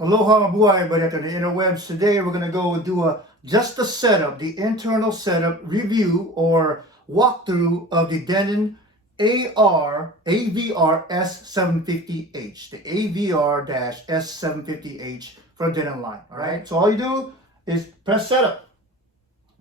Aloha mabuhay balik on the interwebs. Today we're going to go and do just the setup, the internal setup review or walkthrough of the Denon AVR-S750H, the AVR-S750H for Denon line. All right, so all you do is press setup.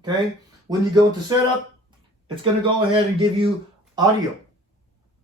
Okay, when you go into setup, it's going to go ahead and give you audio,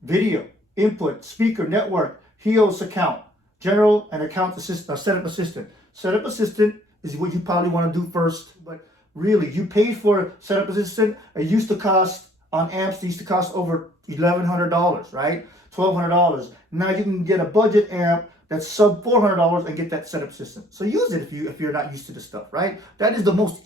video, input, speaker, network, HEOS account, general and account assistant, setup assistant. Setup assistant is what you probably want to do first, but really you paid for setup assistant. It used to cost on amps, it used to cost over $1,100, right? $1,200. Now you can get a budget amp that's sub $400 and get that setup assistant. So use it if you're not used to this stuff, right? That is the most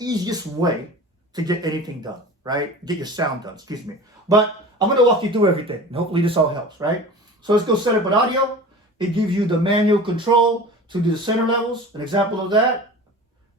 easiest way to get anything done, right? Get your sound done, excuse me. But I'm going to walk you through everything, and hopefully this all helps, right? So let's go set up an audio. It gives you the manual control to do the center levels. An example of that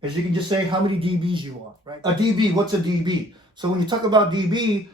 is you can just say how many dBs you want, right? A dB, what's a dB? So when you talk about dB,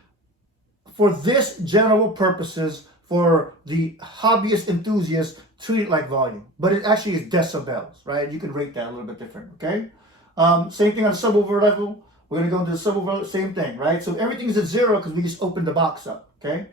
for this general purposes, for the hobbyist enthusiast, treat it like volume. But it actually is decibels, right? You can rate that a little bit different, okay? Same thing on the subwoofer level. We're going to go into the subwoofer, same thing, right? So everything's at 0 because we just opened the box up, okay?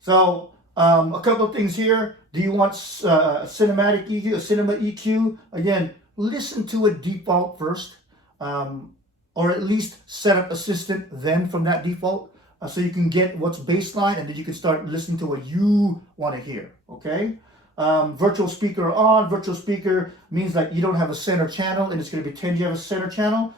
So a couple of things here. Do you want cinematic EQ, a cinema EQ? Again, listen to it default first, or at least setup assistant then from that default, so you can get what's baseline, and then you can start listening to what you want to hear, okay? Virtual speaker on. Virtual speaker means that you don't have a center channel, and it's going to pretend you have a center channel.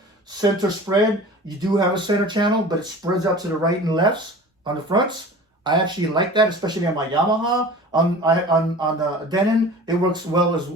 Center spread, you do have a center channel, but it spreads out to the right and lefts on the fronts. I actually like that, especially on my Yamaha. On the Denon, it works well as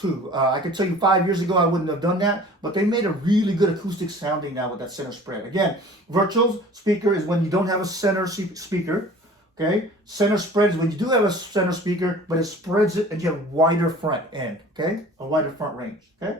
too. I can tell you 5 years ago I wouldn't have done that, but they made a really good acoustic sounding now with that center spread. Again, virtual speaker is when you don't have a center speaker. Okay, center spread is when you do have a center speaker, but it spreads it and you have wider front end. Okay, a wider front range. Okay,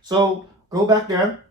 so go back there.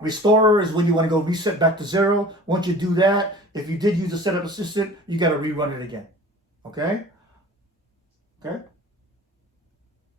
Restorer is when you want to go reset back to 0. Once you do that, if you did use a setup assistant, you got to rerun it again. Okay? Okay?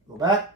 Go back.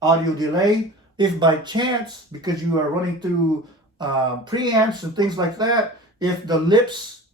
Audio delay. If by chance, because you are running through preamps and things like that, if the lips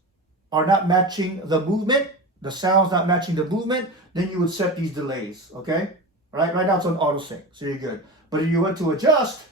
are not matching the movement, the sound's not matching the movement, then you would set these delays. Okay? Right now it's on auto sync, so you're good. But if you went to adjust,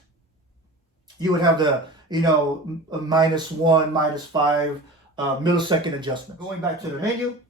you would have the, -1, -5 millisecond adjustment. Going back to the menu,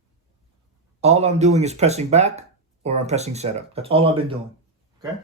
all I'm doing is pressing back or I'm pressing setup. That's all I've been doing, okay?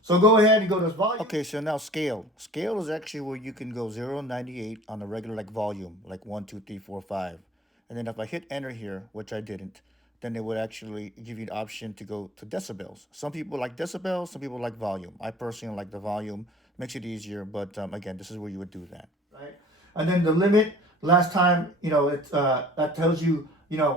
So go ahead and go to volume. Okay, so now scale. Scale is actually where you can go 0, 98 on a regular like volume, like 1, 2, 3, 4, 5. And then if I hit enter here, which I didn't, then it would actually give you the option to go to decibels. Some people like decibels, some people like volume. I personally like the volume. Makes it easier, but again, this is where you would do that, right? And then the limit, last time, it that tells you,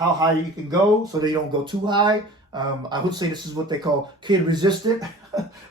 how high you can go so that you don't go too high. I would say this is what they call kid resistant,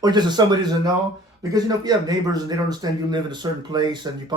or just if somebody doesn't know, because if you have neighbors and they don't understand you live in a certain place and you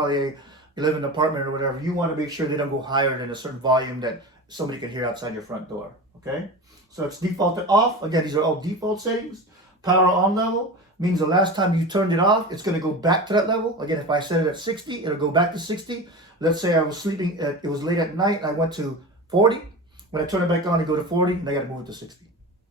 live in an apartment or whatever, you want to make sure they don't go higher than a certain volume that somebody can hear outside your front door. Okay, so it's defaulted off. Again, these are all default settings. Power on level means the last time you turned it off, it's going to go back to that level. Again, if I set it at 60, it'll go back to 60. Let's say I was sleeping, it was late at night, and I went to 40. When I turn it back on, it go to 40, and I got to move it to 60.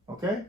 Okay?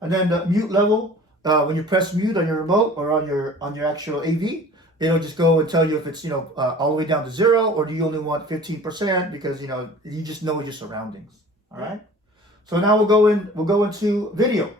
And then the mute level, when you press mute on your remote or on your actual AV, it'll just go and tell you if it's, all the way down to 0, or do you only want 15% because, you just know your surroundings. All right? So now we'll go into video.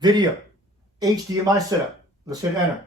Video. HDMI setup. Let's hit enter.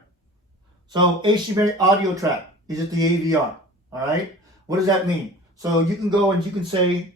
So HDMI audio track. Is it the AVR? All right. What does that mean? So you can go and you can say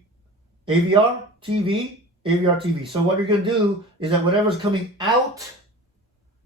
AVR TV, AVR TV. So what you're going to do is that whatever's coming out,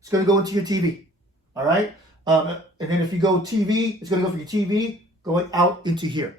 it's going to go into your TV. All right. And then if you go TV, it's going to go from your TV going out into here.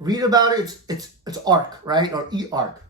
Read about it. It's ARC, right, or eARC.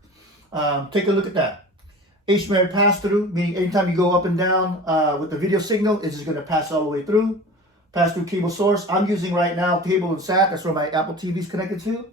Take a look at that. HDMI pass-through, meaning anytime you go up and down with the video signal, it's just going to pass all the way through. Pass-through cable source. I'm using right now cable and SAT. That's where my Apple TV is connected to,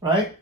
right?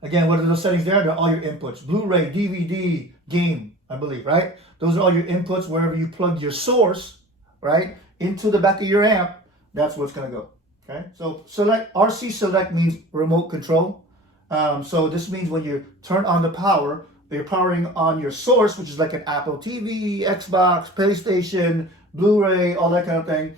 Again, what are those settings there? They're all your inputs. Blu-ray, DVD, game, I believe, right? Those are all your inputs. Wherever you plug your source, right, into the back of your amp, that's what's going to go. Okay, so select, RC select means remote control. So this means when you turn on the power, you're powering on your source, which is like an Apple TV, Xbox, PlayStation, Blu-ray, all that kind of thing.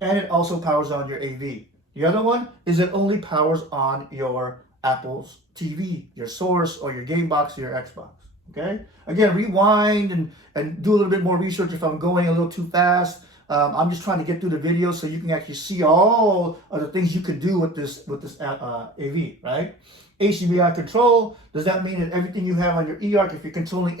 And it also powers on your AV. The other one is it only powers on your Apple's TV, your source, or your game box, or your Xbox. Okay? Again, rewind and do a little bit more research if I'm going a little too fast. I'm just trying to get through the video so you can actually see all of the things you can do with this AV, right? HDMI control, does that mean that everything you have on your eARC, if you're controlling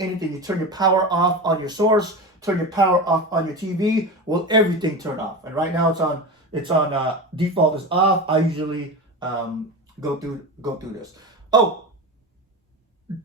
anything, you turn your power off on your source, turn your power off on your TV, will everything turn off? And right now it's on default is off. I usually go through this. Oh,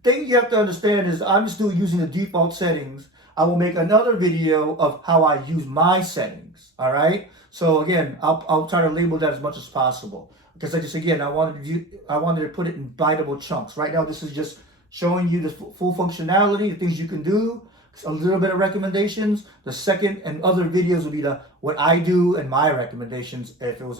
thing you have to understand is I'm still using the default settings. I will make another video of how I use my settings. All right. So again, I'll try to label that as much as possible because I wanted to put it in biteable chunks. Right now, this is just showing you the full functionality, the things you can do, a little bit of recommendations. The second and other videos will be what I do and my recommendations if it was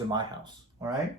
in my house. All right.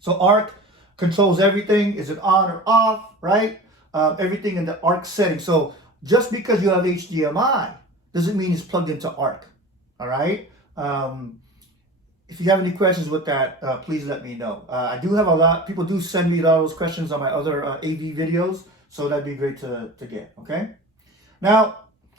So ARC controls everything. Is it on or off? Right. Everything in the ARC setting. So just because you have HDMI doesn't mean it's plugged into ARC. All right. If you have any questions with that, please let me know. I do have a lot. People do send me all those questions on my other AV videos, so that'd be great to get. Okay. Now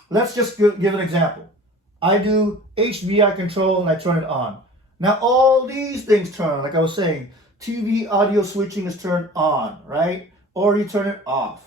let's just give an example. I do HDMI control and I turn it on. Now all these things turn on. Like I was saying, TV audio switching is turned on, right? Or you turn it off.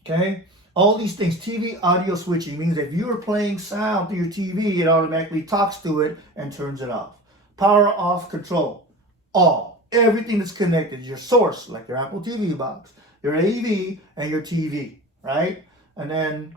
Okay. All these things, TV audio switching means that if you are playing sound through your TV, it automatically talks to it and turns it off. Power off control, all, everything that's connected, your source, like your Apple TV box, your AV, and your TV, right? And then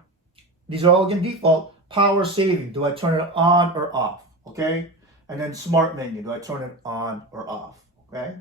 these are all again default. Power saving, do I turn it on or off, okay? And then smart menu, do I turn it on or off, okay?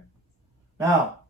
Now,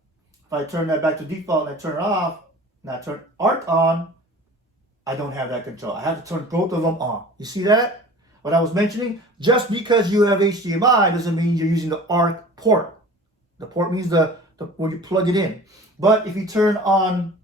if I turn that back to default and I turn it off, and I turn ARC on, I don't have that control. I have to turn both of them on. You see that? What I was mentioning, just because you have HDMI doesn't mean you're using the ARC port. The port means the where you plug it in. But if you turn off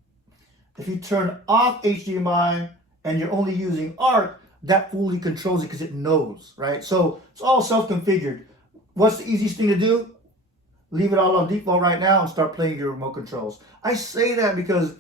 HDMI and you're only using ARC, that fully controls it because it knows, right? So it's all self-configured. What's the easiest thing to do? Leave it all on default right now and start playing your remote controls. I say that because,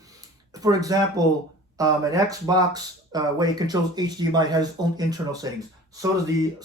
for example, an Xbox way it controls HDMI has its own internal settings. So does the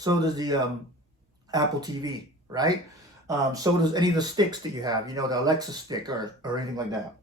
Apple TV, right? So does any of the sticks that you have, the Alexa stick or anything like that.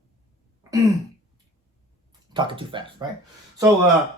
Talking too fast, right? So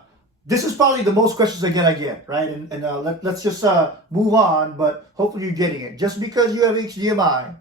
this is probably the most questions I get, right? And let's just move on, but hopefully you're getting it. Just because you have HDMI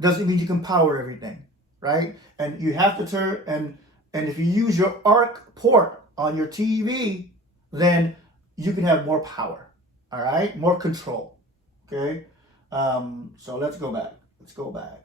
doesn't mean you can power everything, right? And you have to turn, and if you use your ARC port on your TV, then you can have more power, all right? More control, okay? So let's go back.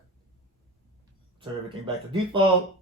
Turn everything back to default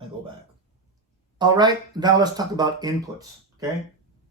and go back. All right, now let's talk about inputs, okay?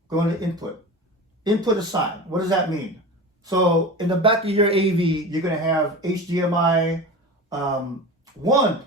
Go into input. Input assign, what does that mean? So in the back of your AV, you're gonna have HDMI 1,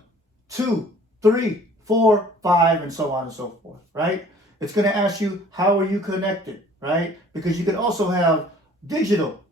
2, 3, 4, 5, and so on and so forth, right? It's going to ask you, how are you connected, right? Because you can also have digital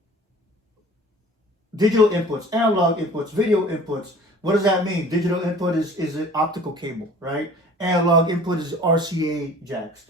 inputs, analog inputs, video inputs. What does that mean? Digital input is an optical cable, right? Analog input is RCA jacks.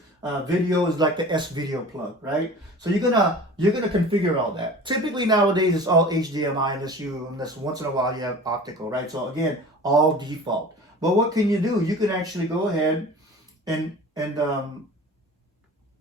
Video is like the S-video plug, right? So you're gonna configure all that. Typically nowadays it's all HDMI unless once in a while you have optical, right? So again, all default. But what can you do? You can actually go ahead and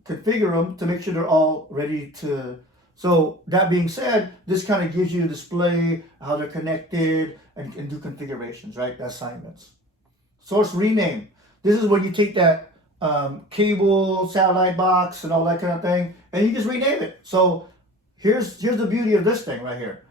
configure them to make sure they're all ready to. So that being said, this kind of gives you a display, how they're connected, and do configurations, right? Assignments. Source rename. This is where you take that cable, satellite box, and all that kind of thing, and you just rename it. So here's the beauty of this thing right here.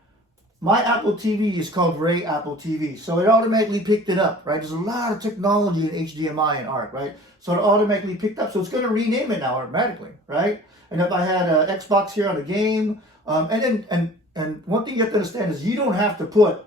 my Apple TV is called Ray Apple TV, so it automatically picked it up, right? There's a lot of technology in HDMI and ARC, right? So it automatically picked up, so it's going to rename it now automatically, right? And if I had an Xbox here on a game, and one thing you have to understand is you don't have to put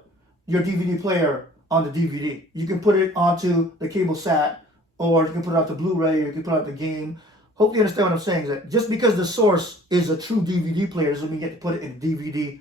your DVD player on the DVD. You can put it onto the cable sat, or you can put it onto Blu-ray, or you can put it onto the game. Hopefully you understand what I'm saying, is that just because the source is a true DVD player doesn't mean you get to put it in DVD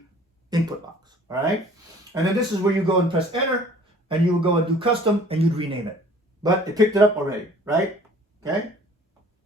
input box. All right, and then this is where you go and press enter, and you would go and do custom, and you'd rename it. But it picked it up already, right? Okay,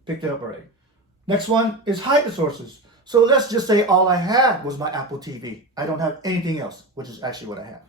picked it up already. Next one is hide the sources. So let's just say all I had was my Apple TV. I don't have anything else, which is actually what I have.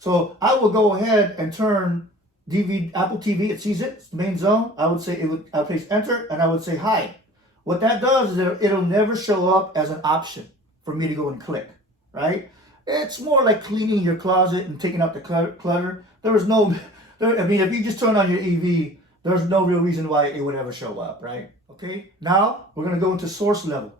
So I will go ahead and turn Apple TV. It sees it, it's the main zone. I would say I would press enter, and I would say hide. What that does is it'll never show up as an option for me to go and click, right? It's more like cleaning your closet and taking out the clutter. I mean, if you just turn on your EV, there's no real reason why it would ever show up, right? Okay, now we're going to go into source level,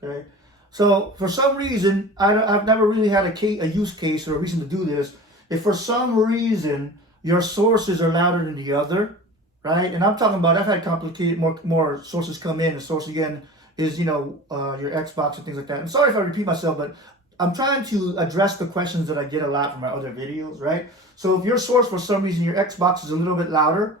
okay? So for some reason, I've never really had a use case or a reason to do this. If for some reason your sources are louder than the other, right? And I'm talking about, I've had complicated, more sources come in. The source again is, your Xbox and things like that. I'm sorry if I repeat myself, but I'm trying to address the questions that I get a lot from my other videos, right? So if your source, for some reason, your Xbox is a little bit louder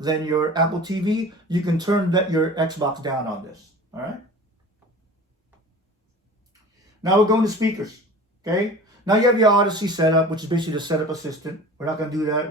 than your Apple TV, you can turn your Xbox down on this, all right? Now we're going to speakers, okay? Now you have your Odyssey setup, which is basically the setup assistant. We're not going to do that.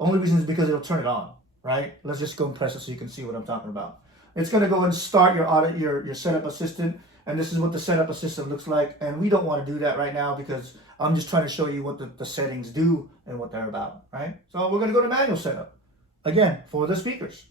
Only reason is because it'll turn it on, right? Let's just go and press it so you can see what I'm talking about. It's going to go and start your setup assistant. And this is what the setup assistant looks like. And we don't want to do that right now because I'm just trying to show you what the settings do and what they're about, right? So we're going to go to manual setup, again, for the speakers.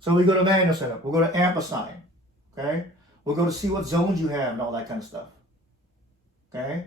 So we go to manual setup. We'll go to amp assign, okay? We'll go to see what zones you have and all that kind of stuff, okay?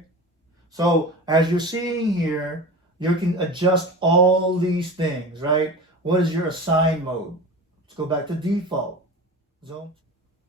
So as you're seeing here, you can adjust all these things, right? What is your assign mode? Let's go back to default zone.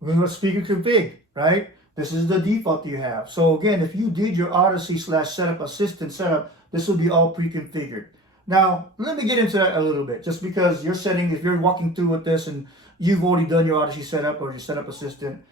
We're going to go to speaker config, right? This is the default you have. So again, if you did your Odyssey / setup assistant setup, this will be all pre-configured. Now, let me get into that a little bit, just because you're setting, if you're walking through with this and you've already done your Odyssey setup or your setup assistant.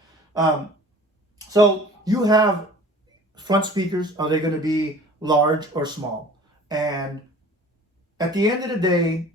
So you have front speakers. Are they going to be large or small? And at the end of the day,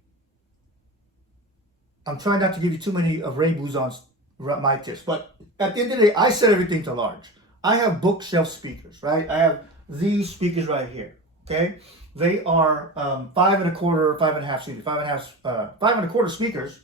I'm trying not to give you too many of Ray Buzon's my tips, but at the end of the day, I set everything to large. I have bookshelf speakers, right? I have these speakers right here, okay? They are 5 1/4 speakers.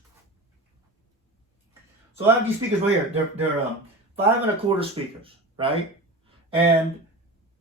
So I have these speakers right here. They're 5 1/4 speakers, right? And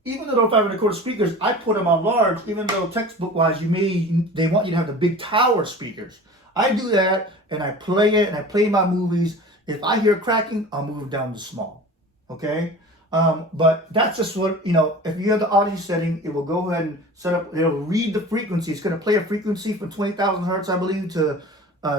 even though they're 5 1/4 speakers, I put them on large, even though textbook-wise, they want you to have the big tower speakers. I do that, and I play it, and I play my movies. If I hear cracking, I'll move it down to small, okay? But that's just what, if you have the audio setting, it will go ahead and set up, it'll read the frequency. It's going to play a frequency from 20,000 hertz, I believe, to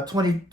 20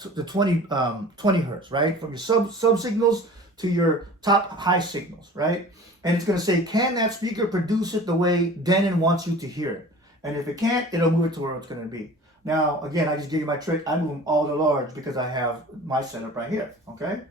hertz, right? From your sub signals to your top high signals, right? And it's going to say, can that speaker produce it the way Denon wants you to hear it? And if it can't, it'll move it to where it's going to be. Now, again, I just gave you my trick. I move them all to large because I have my setup right here, okay?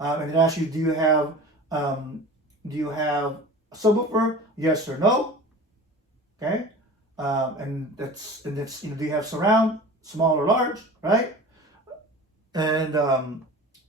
And it asks you, do you have a subwoofer? Yes or no, okay? And that's do you have surround, small or large, right? And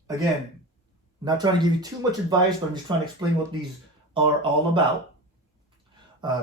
again, not trying to give you too much advice, but I'm just trying to explain what these are all about,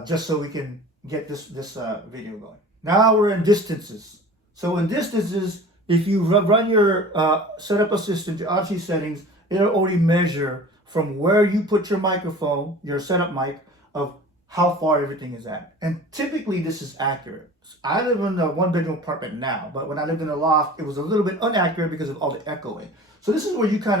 just so we can get this video going. Now we're in distances. So in distances, if you run your setup assistant, your Odyssey settings, it'll already measure from where you put your microphone, your setup mic, of how far everything is at. And typically this is accurate. I live in a 1-bedroom apartment now, but when I lived in a loft, it was a little bit inaccurate because of all the echoing. So this is where you kind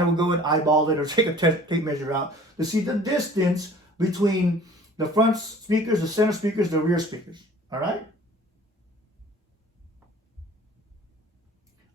of will go and eyeball it or take a tape measure out to see the distance between the front speakers, the center speakers, the rear speakers, all right?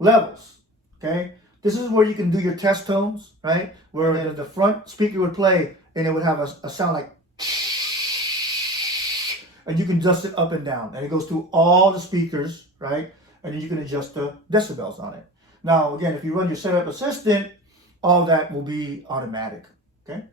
Levels, okay? This is where you can do your test tones, right? Where the front speaker would play and it would have a sound like, and you can adjust it up and down, and it goes through all the speakers, right? And then you can adjust the decibels on it. Now, again, if you run your setup assistant, all that will be automatic, okay?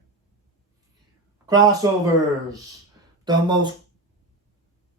Crossovers, the most,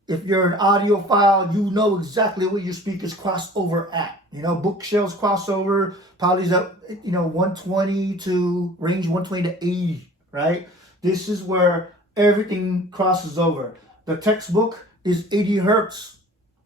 if you're an audiophile, you know exactly what your speakers cross over at. You know, bookshelves crossover, probably is up, 120 to range 120 to 80, right? This is where everything crosses over. The textbook is 80 hertz,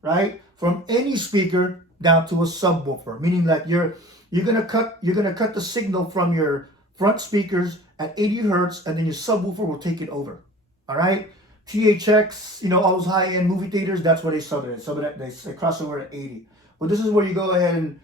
right? From any speaker down to a subwoofer, meaning that you're gonna cut the signal from your front speakers at 80 hertz, and then your subwoofer will take it over. All right. THX, all those high-end movie theaters, that's where they sub it. They cross over at 80. But this is where you go ahead and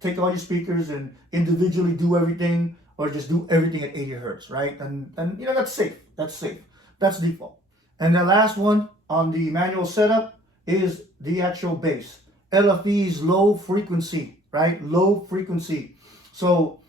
take all your speakers and individually do everything, or just do everything at 80 hertz, right? And that's safe. That's safe. That's default. And the last one on the manual setup is the actual bass. LFE's low frequency, right? Low frequency. So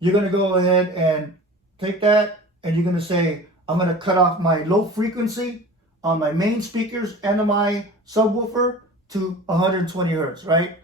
you're going to go ahead and take that, and you're going to say, I'm going to cut off my low frequency on my main speakers and on my subwoofer to 120 hertz, right?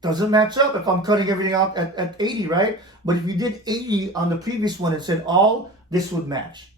Doesn't match up if I'm cutting everything out at 80, right? But if you did 80 on the previous one and said all, this would match.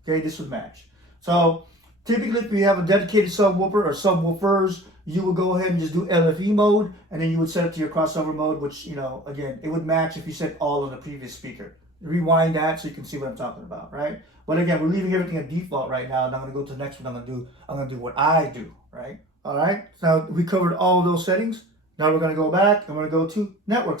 Okay, this would match. So typically if you have a dedicated subwoofer or subwoofers, you would go ahead and just do LFE mode, and then you would set it to your crossover mode, which, again, it would match if you set all on the previous speaker. Rewind that so you can see what I'm talking about, right? But again, we're leaving everything at default right now, and I'm going to go to the next one. I'm going to do what I do, right? All right. So we covered all of those settings. Now we're going to go back and we're going to go to network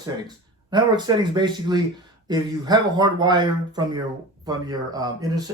settings. Network settings, basically, if you have a hard wire from your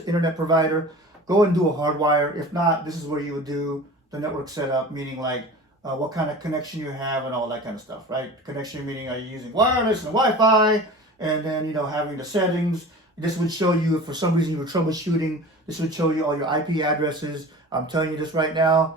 internet provider, go ahead and do a hard wire. If not, this is where you would do the network setup, meaning like what kind of connection you have and all that kind of stuff, right? Connection meaning, are you using wireless and Wi-Fi, and then having the settings. This would show you if for some reason you were troubleshooting. This would show you all your IP addresses. I'm telling you this right now.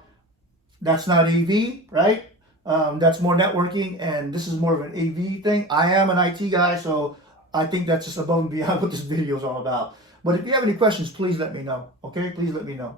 That's not AV, right? That's more networking, and this is more of an AV thing. I am an IT guy, so I think that's just above and beyond what this video is all about. But if you have any questions, please let me know. Okay, please let me know.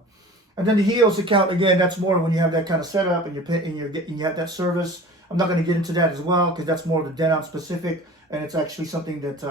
And then the HEOS account, again, that's more when you have that kind of setup and you have that service. I'm not going to get into that as well because that's more of the Denon specific, and it's actually something that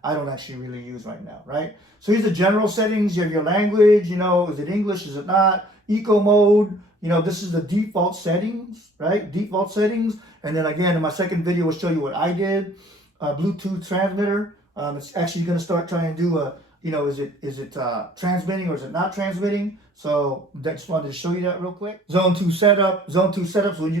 I don't actually really use right now, right? So here's the general settings. You have your language, is it English, is it not? Eco mode, this is the default settings, right? Default settings. And then again, in my second video, will show you what I did. Bluetooth transmitter. It's actually going to start trying to do is it transmitting or is it not transmitting? So I just wanted to show you that real quick. Zone 2 setup. Zone 2 setup, so you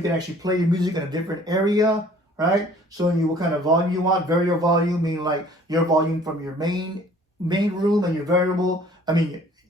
can actually play your music in a different area, right? Showing you what kind of volume you want. Variable volume, meaning like your volume from your main room and your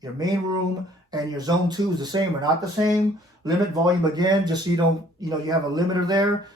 your main room and your zone 2 is the same or not the same. Limit volume again, just so you don't, you have a limiter there.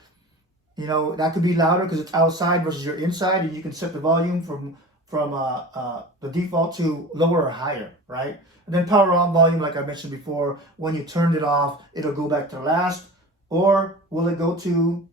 That could be louder because it's outside versus you're inside, and you can set the volume from the default to lower or higher, right? And then power on volume, like I mentioned before, when you turned it off, it'll go back to last, or will it go to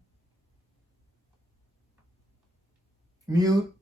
mute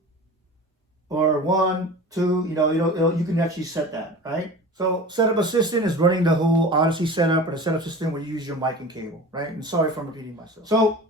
or 1, 2, you can actually set that, right? So setup assistant is running the whole Odyssey setup, or the setup system where you use your mic and cable, right? And sorry if I'm repeating myself. So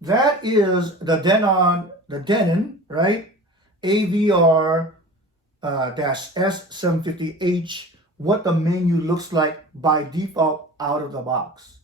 that is the Denon, right? AVR-S750H, what the menu looks like by default out of the box.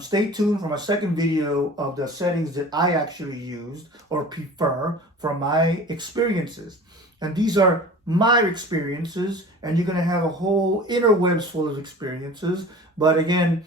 Stay tuned for my second video of the settings that I actually used or prefer from my experiences. And these are my experiences, and you're going to have a whole interwebs full of experiences. But again,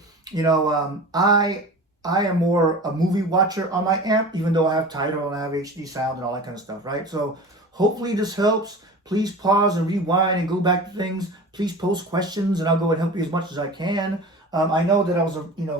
I am more a movie watcher on my amp, even though I have Tidal and I have HD sound and all that kind of stuff, right? So hopefully this helps. Please pause and rewind and go back to things. Please post questions, and I'll go and help you as much as I can. I know that I was,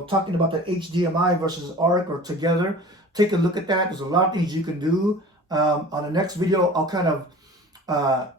talking about the HDMI versus ARC or together. Take a look at that. There's a lot of things you can do. On the next video, I'll kind of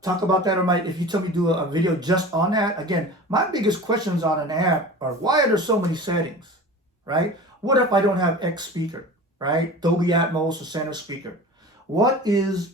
talk about that, or if you tell me to do a video just on that. Again, my biggest questions on an amp are, why are there so many settings, right? What if I don't have X speaker, right? Dolby Atmos or center speaker. What is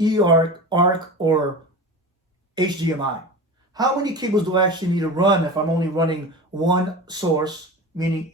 ARC or HDMI? how many cables do I actually need to run if I'm only running one source, meaning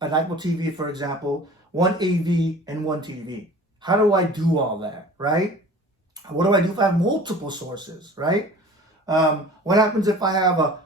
an Apple TV, for example, one AV and one TV? How do I do all that, right? What do I do if I have multiple sources, right? What happens if I have a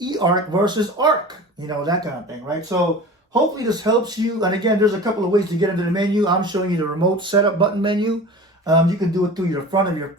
eARC versus ARC, that kind of thing, right? So hopefully this helps you. And again, there's a couple of ways to get into the menu. I'm showing you the remote setup button menu. You can do it through your front of your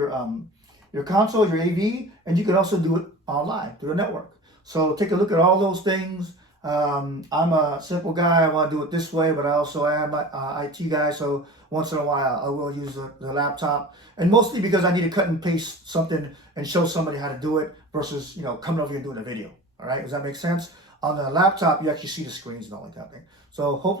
console, your AV, and you can also do it online through the network. So take a look at all those things. I'm a simple guy. I want to do it this way, but I also am an IT guy. So once in a while, I will use the laptop, and mostly because I need to cut and paste something and show somebody how to do it versus coming over here and doing a video. All right, does that make sense? On the laptop, you actually see the screens and all like that thing. So hope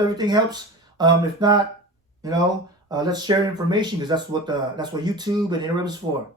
everything helps. If not, let's share information, because that's what YouTube and the interweb is for.